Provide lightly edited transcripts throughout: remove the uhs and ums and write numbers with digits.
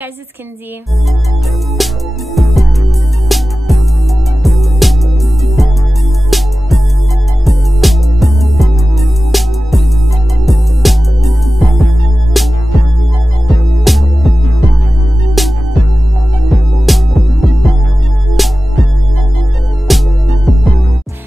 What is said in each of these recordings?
Hey guys, it's Kenzi.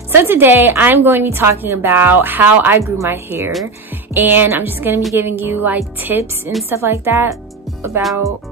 So today I'm going to be talking about how I grew my hair, and I'm just going to be giving you like tips and stuff like that about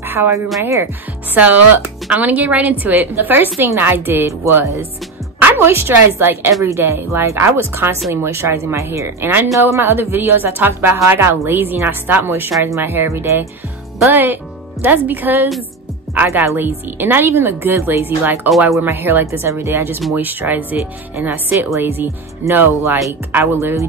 how I grew my hair. So I'm gonna get right into it. The first thing that I did was I moisturized like every day. Like I was constantly moisturizing my hair, and I know in my other videos I talked about how I got lazy and I stopped moisturizing my hair every day, but that's because I got lazy. And not even a good lazy, like, oh, I wear my hair like this every day, I just moisturize it and I sit lazy. No, like I would literally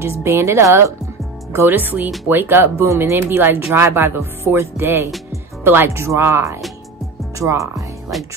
just band it up, go to sleep, wake up, boom, and then be like dry by the 4th day. But like dry, like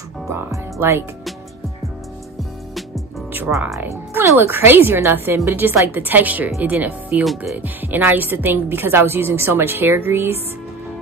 dry. I wouldn't look crazy or nothing, but it just like the texture, it didn't feel good. And I used to think because I was using so much hair grease,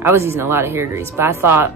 I was using a lot of hair grease, but I thought,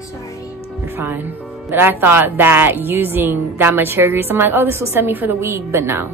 sorry, you're fine. But I thought that using that much hair grease, I'm like, oh, this will set me for the week, but no.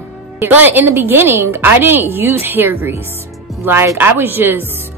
But in the beginning, I didn't use hair grease. Like I was just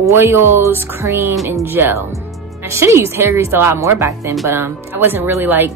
oils, cream, and gel. I should have used hair grease a lot more back then, but I wasn't really like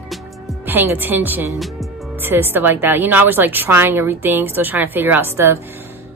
paying attention to stuff like that. You know, I was like trying everything, still trying to figure out stuff.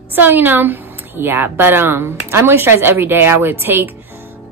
So, you know, yeah, but I moisturize every day. I would take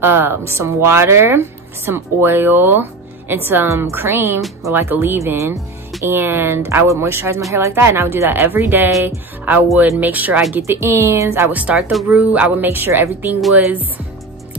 some water, some oil, and some cream, or like a leave-in, and I would moisturize my hair like that, and I would do that every day. I would make sure I get the ends, I would start the root, I would make sure everything was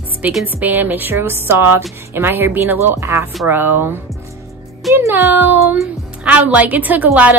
spick and span, make sure it was soft, and my hair being a little afro. You know, it took a lot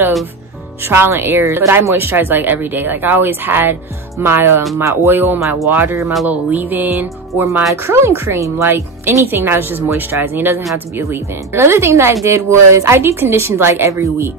of trial and error, but I moisturized like every day. Like I always had my my oil, my water, my little leave-in, or my curling cream, like anything that was just moisturizing. It doesn't have to be a leave-in. Another thing that I did was I deep conditioned like every week,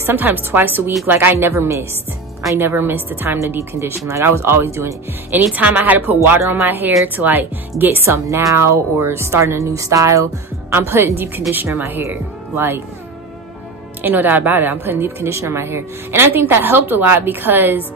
sometimes twice a week. Like I never missed the time to deep condition. Like I was always doing it. Anytime I had to put water on my hair to like get some now or starting a new style, I'm putting deep conditioner in my hair. Like ain't no doubt about it, I'm putting deep conditioner in my hair. And I think that helped a lot because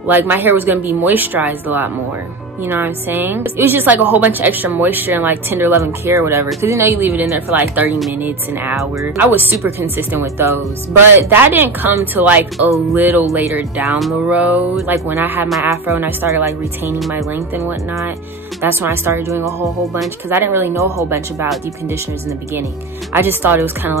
like my hair was gonna be moisturized a lot more. You know what I'm saying? It was just like a whole bunch of extra moisture and like tender love and care or whatever. Cause you know, you leave it in there for like 30 minutes, an hour. I was super consistent with those. But that didn't come to like a little later down the road. Like when I had my afro and I started like retaining my length and whatnot, that's when I started doing a whole bunch, because I didn't really know a whole bunch about deep conditioners in the beginning. I just thought it was kind of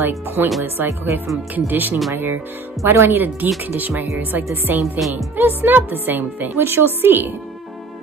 like pointless. Like, okay, if I'm conditioning my hair, why do I need to deep condition my hair? It's like the same thing. And it's not the same thing, which you'll see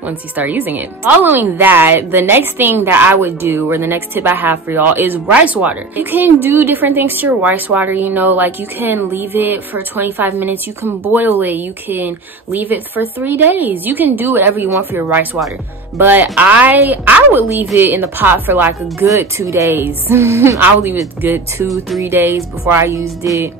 once you start using it. Following that, the next thing that I would do, or the next tip I have for y'all, is rice water. You can do different things to your rice water, you know, like you can leave it for 25 minutes, you can boil it, you can leave it for 3 days. You can do whatever you want for your rice water. But I would leave it in the pot for like a good 2 days. I would leave it a good 2-3 days before I used it.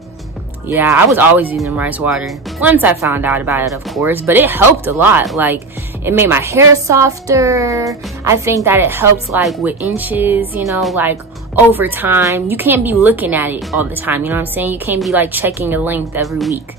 Yeah, I was always using rice water. Once I found out about it, of course, but it helped a lot. Like, it made my hair softer. I think that it helps like with inches, you know, like over time. You can't be looking at it all the time, you know what I'm saying? You can't be like checking a length every week.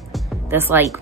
That's like,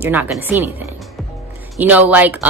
you're not gonna see anything. You know, like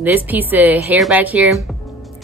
this piece of hair back here,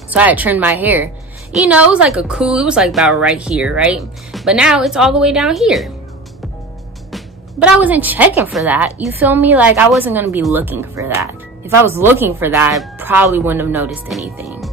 so I had trimmed my hair. You know, it was like it was like about right here, right? But now it's all the way down here. But I wasn't checking for that, you feel me? Like I wasn't gonna be looking for that. If I was looking for that, I probably wouldn't have noticed anything.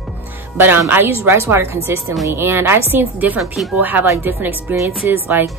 But I use rice water consistently, and I've seen different people have like different experiences. Like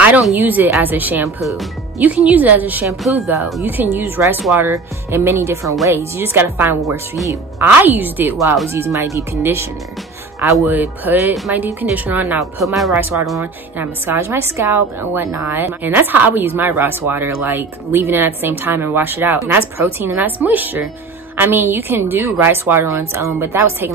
I don't use it as a shampoo. You can use it as a shampoo though. You can use rice water in many different ways. You just gotta find what works for you. I used it while I was using my deep conditioner. I would put my deep conditioner on, and I would put my rice water on, and I massage my scalp and whatnot. And that's how I would use my rice water, like leaving it at the same time and wash it out. And that's protein and that's moisture. I mean, you can do rice water on its own, but that was taking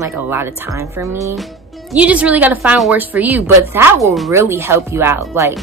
like a lot of time for me. You just really gotta find what works for you, but that will really help you out. Like,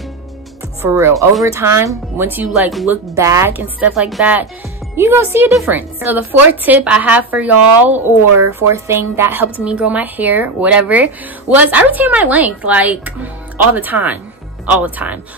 for real, over time, once you like look back and stuff like that, you gonna see a difference. So the fourth tip I have for y'all, or fourth thing that helped me grow my hair, whatever, was I retain my length like all the time.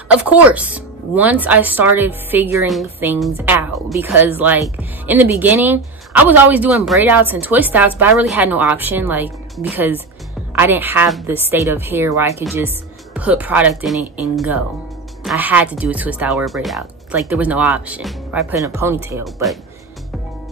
Of course, once I started figuring things out, because like in the beginning I was always doing braid outs and twist outs, but I really had no option, like, because I didn't have the state of hair where I could just put product in it and go. I had to do a twist out or a braid out. Like, there was no option. Or I put in a ponytail, but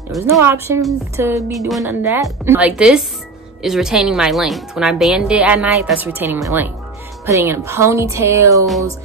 there was no option to be doing none of that. Like, this is retaining my length. When I band it at night, that's retaining my length. Putting in ponytails,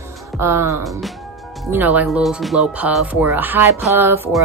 you know, like a little low puff or a high puff, or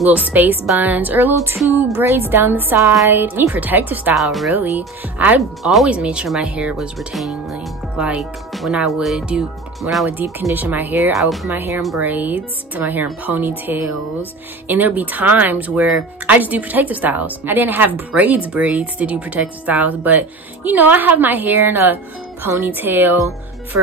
little space buns, or a little two braids down the side. Any protective style, really. I always made sure my hair was retaining length. Like, when I would deep condition my hair, I would put my hair in braids, put my hair in ponytails, and there'd be times where I just do protective styles. I didn't have braids to do protective styles, but you know, I have my hair in a ponytail for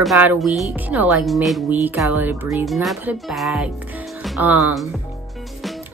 about a week. You know, like mid-week I let it breathe and I put it back.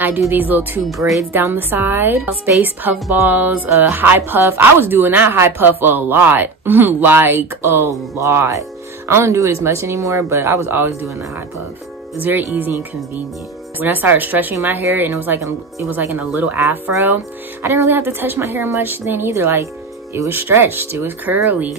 I do these little two braids down the side, space puff balls, high puff. I was doing that high puff a lot. Like a lot. I don't do it as much anymore, but I was always doing the high puff. It was very easy and convenient. When I started stretching my hair and it was like in a little afro, I didn't really have to touch my hair much then either. Like, it was stretched, it was curly.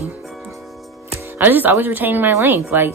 I was just always retaining my length. Like,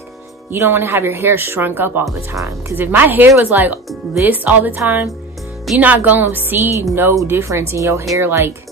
you don't want to have your hair shrunk up all the time, because if my hair was like this all the time, you're not gonna see no difference in your hair. Like,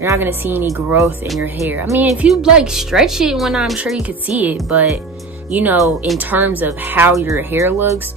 you're not gonna see any growth in your hair. I mean, if you like stretch it, when I'm sure you could see it, but you know, in terms of how your hair looks,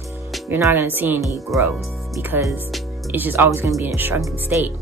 you're not gonna see any growth because it's just always gonna be in a shrunken state.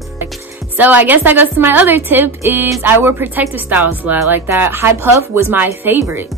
So I guess that goes to my other tip, is I wear protective styles a lot. Like, that high puff was my favorite.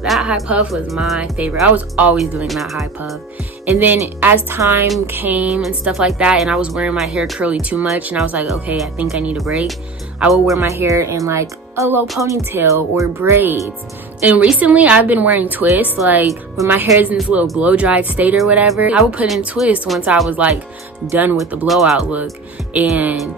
That high puff was my favorite. I was always doing that high puff. And then as time came and stuff like that, and I was wearing my hair curly too much, and I was like, okay, I think I need a break, I would wear my hair in like a low ponytail or braids. And recently I've been wearing twists. Like, when my hair is in this little blow dried state or whatever, I would put in twists once I was like done with the blowout look, and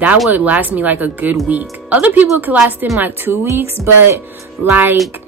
that would last me like a good week. Other people could last in like 2 weeks, but like,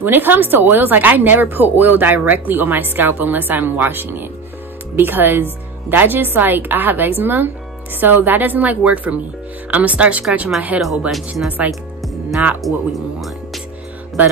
when it comes to oils, like, I never put oil directly on my scalp unless I'm washing it, because that just, like, I have eczema, so that doesn't like work for me. I'm gonna start scratching my head a whole bunch, and that's like not what we want. But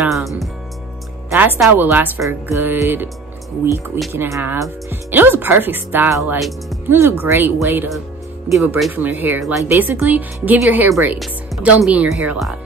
that style will last for a good week and a half, and it was a perfect style. Like, it was a great way to give a break from your hair. Like, basically, give your hair breaks. Don't be in your hair a lot.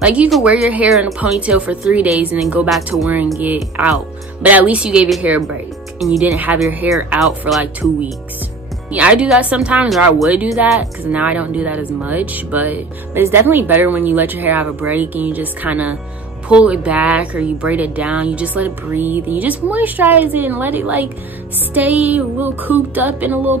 Like, you could wear your hair in a ponytail for 3 days and then go back to wearing it out, but at least you gave your hair a break and you didn't have your hair out for like 2 weeks. Yeah, I do that sometimes, or I would do that, because now I don't do that as much, but it's definitely better when you let your hair have a break and you just kind of pull it back, or you braid it down. You just let it breathe and you just moisturize it and let it like stay a little cooped up in a little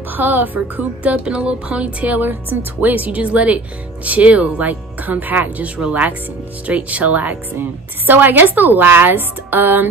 puff, or cooped up in a little ponytail or some twists. You just let it chill, like compact, just relaxing, straight chillaxing. So I guess the last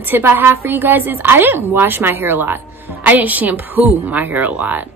tip I have for you guys is I didn't wash my hair a lot. I didn't shampoo my hair a lot.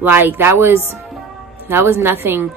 Like, that was nothing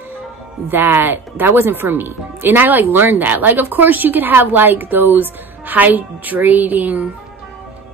that wasn't for me, and I like learned that. Like, of course you could have like those hydrating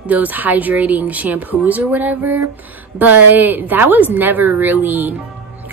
shampoos or whatever, but that was never really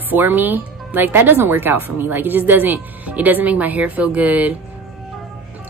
for me. Like, that doesn't work out for me. Like, it doesn't make my hair feel good.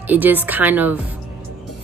It just kind of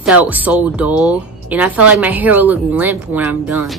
felt so dull, and I felt like my hair would look limp when I'm done,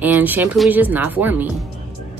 and shampoo is just not for me.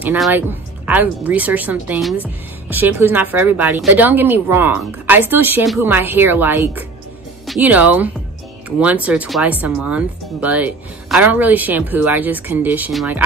And I researched some things. Shampoo's not for everybody, but don't get me wrong, I still shampoo my hair, like, you know, once or twice a month, but I don't really shampoo. I just condition. Like,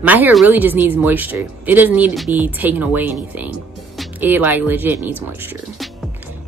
my hair really just needs moisture. It doesn't need to be taking away anything. It like legit needs moisture.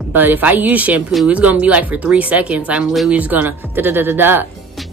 But if I use shampoo, it's gonna be like for 3 seconds. I'm literally just gonna da-da-da-da-da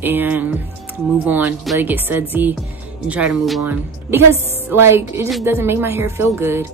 and move on, let it get sudsy and try to move on, because like, it just doesn't make my hair feel good.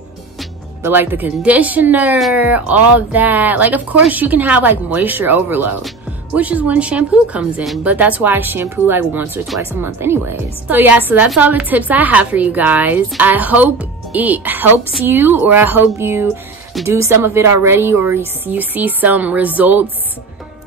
But like the conditioner, all that, like, of course you can have like moisture overload, which is when shampoo comes in. But that's why I shampoo like once or twice a month anyways. So yeah, so that's all the tips I have for you guys. I hope it helps you, or I hope you do some of it already, or you see some results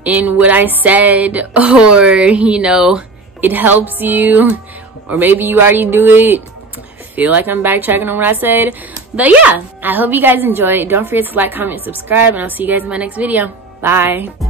in what I said, or you know, it helps you, or maybe you already do it. I feel like I'm backtracking on what I said, but yeah, I hope you guys enjoy it. Don't forget to like, comment, subscribe, and I'll see you guys in my next video. Bye.